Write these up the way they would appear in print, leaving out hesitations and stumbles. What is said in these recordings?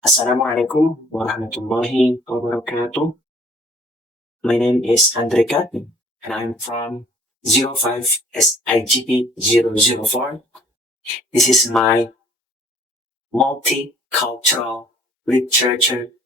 Assalamualaikum warahmatullahi wabarakatuh. My name is Andreka and I'm from 05SIGP004. This is my multicultural literature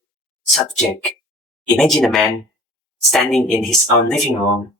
subject. Imagine a man standing in his own living room,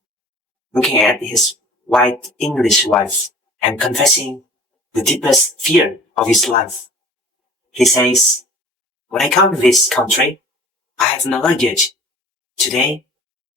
looking at his white English wife and confessing the deepest fear of his life. He says, "When I come to this country, I have no luggage. Today,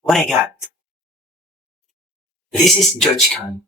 what I got." This is George Khan,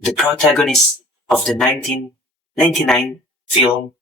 the protagonist of the 1999 film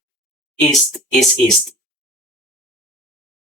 East is East.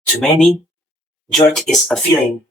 To many, George is a villain,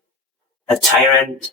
a tyrant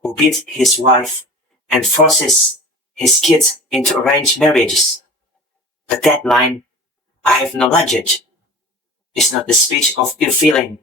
who beats his wife and forces his kids into arranged marriages. But that line, "I have no luggage," is not the speech of ill feeling.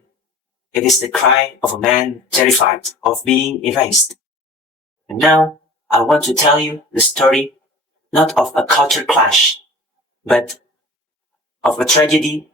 It is the cry of a man terrified of being erased. And now, I want to tell you the story not of a culture clash, but of a tragedy,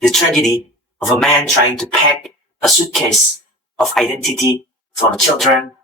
the tragedy of a man trying to pack a suitcase of identity for children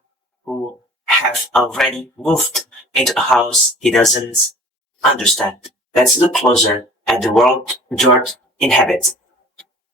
who have already moved into a house he doesn't understand. Let's look closer at the world George inhabits.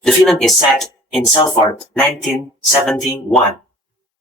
The film is set in Salford, 1971.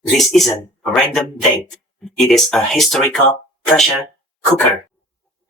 This isn't a random date. It is a historical pressure cooker.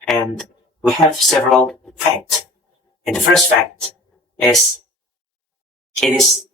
And we have several facts. And the first fact is it is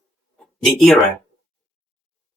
the era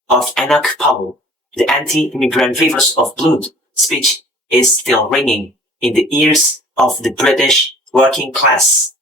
of Enoch Powell. The anti-immigrant rivers of blood speech is still ringing in the ears of the British working class.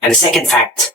And the second fact,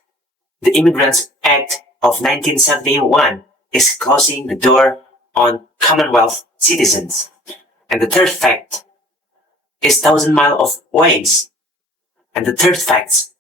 the Immigrants Act of 1971 is closing the door on Commonwealth citizens. And the third fact is 1,000 miles of ways. And the third fact,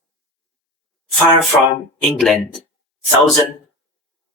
far from England, thousands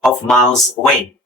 of miles away,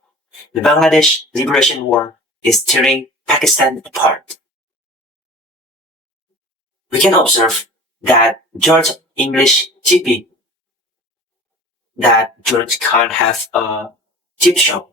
the Bangladesh Liberation War is tearing Pakistan apart. We can observe that George can't have a chip shop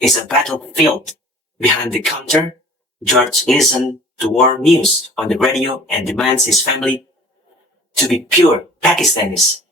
is a battlefield. Behind the counter, George listens to war news on the radio and demands his family to be pure Pakistanis.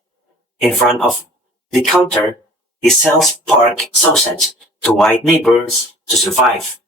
In front of the counter, he sells pork sausage to white neighbors to survive.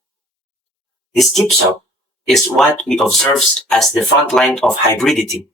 This chip shop is what we observe as the front line of hybridity.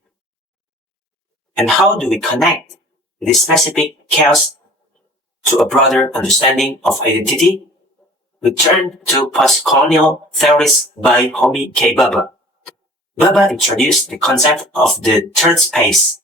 And how do we connect this specific chaos to a broader understanding of identity? We turn to post-colonial theories by Homi K. Bhabha. Bhabha introduced the concept of the third space,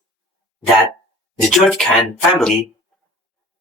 that the George Khan family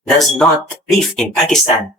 does not live in Pakistan,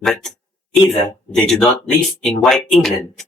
but either they do not live in white England.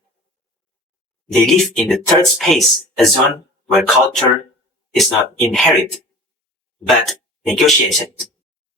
They live in the third space, a zone where culture is not inherited, but negotiated.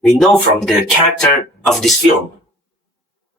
We know from the character of this film.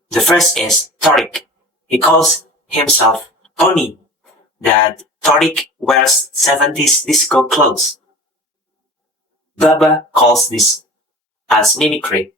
The first is Tariq. He calls himself Tony, that Tariq wears 70s disco clothes. Bhabha calls this as mimicry.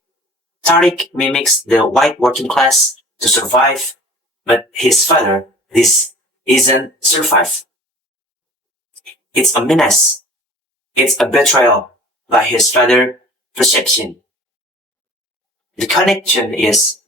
Tariq mimics the white working class to survive, but his father, this isn't survive. It's a menace. It's a betrayal by his father's perception. The connection is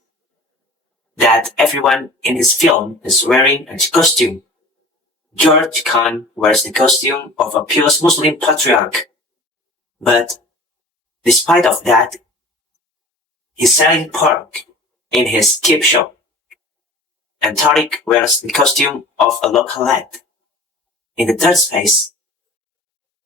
that everyone in his film is wearing a costume. George Khan wears the costume of a pious Muslim patriarch. But despite of that, he's selling pork in his chip shop. And Tariq wears the costume of a local lad. In the third space,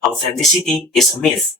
authenticity is a myth.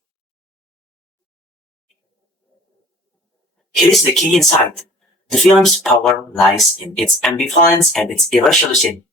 Here is the key insight. The film's power lies in its ambivalence and its irresolution.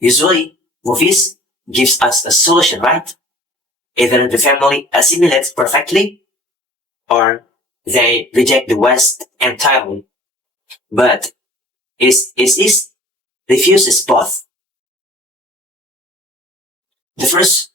Usually, movies gives us a solution, right? Either the family assimilates perfectly, or they reject the West entirely. But East refuses both. The first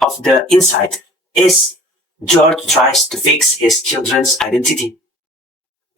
of the inside is George tries to fix his children's identity,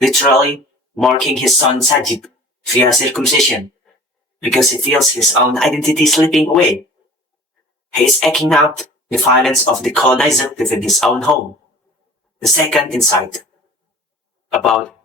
literally marking his son Sajid via circumcision, because he feels his own identity slipping away. He is acting out the violence of the colonizer within his own home. The second insight about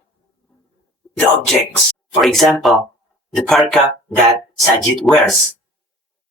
the objects. For example, the parka that Sajid wears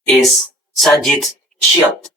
is Sajid's shield.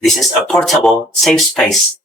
This is a portable, safe space.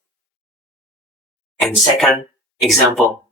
And second example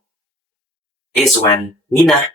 is when Nina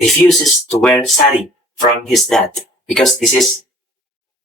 refuses to wear sari from his dad because this is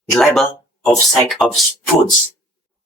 the label of sack of foods.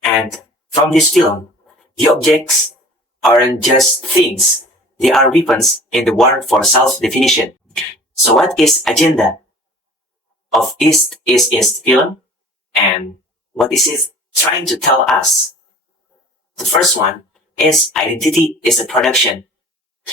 And from this film, the objects aren't just things, they are weapons in the war for self-definition. So what is agenda of East is East film, and what is it trying to tell us? The first one is identity is a production.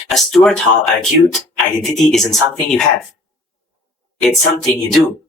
As Stuart Hall argued, identity isn't something you have. It's something you do.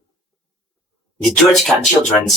The Georgetown children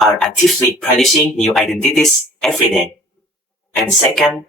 are actively producing new identities every day. And second,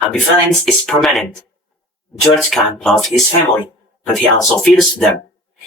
ambivalence is permanent. Georgetown loves his family, but he also fears them.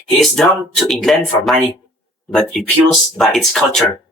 He is drawn to England for money, but repulsed by its culture.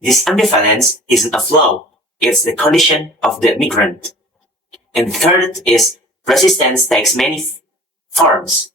This ambivalence isn't a flaw, it's the condition of the migrant. And the third is resistance takes many forms.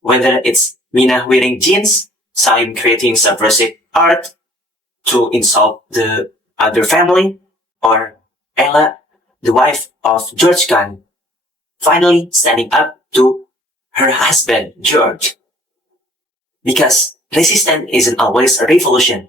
Whether it's Mina wearing jeans, Salim creating subversive art to insult the other family, or Ella, the wife of George Khan, finally standing up to her husband, George. Because resistance isn't always a revolution.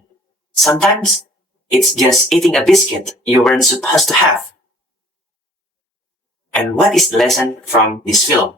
Sometimes it's just eating a biscuit you weren't supposed to have. And what is the lesson from this film?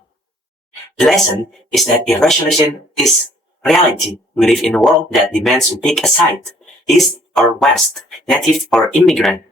The lesson is that irresolution is reality. We live in a world that demands we pick a side, East or West, native or immigrant.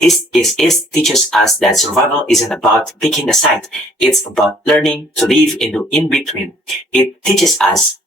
East is East teaches us that survival isn't about picking a side. It's about learning to live in the in-between. It teaches us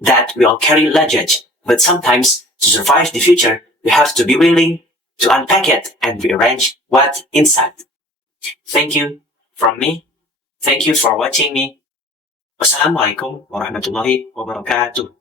that we all carry luggage, but sometimes to survive the future, we have to be willing to unpack it and rearrange what's inside. Thank you from me. Thank you for watching me. Wassalamualaikum warahmatullahi wabarakatuh.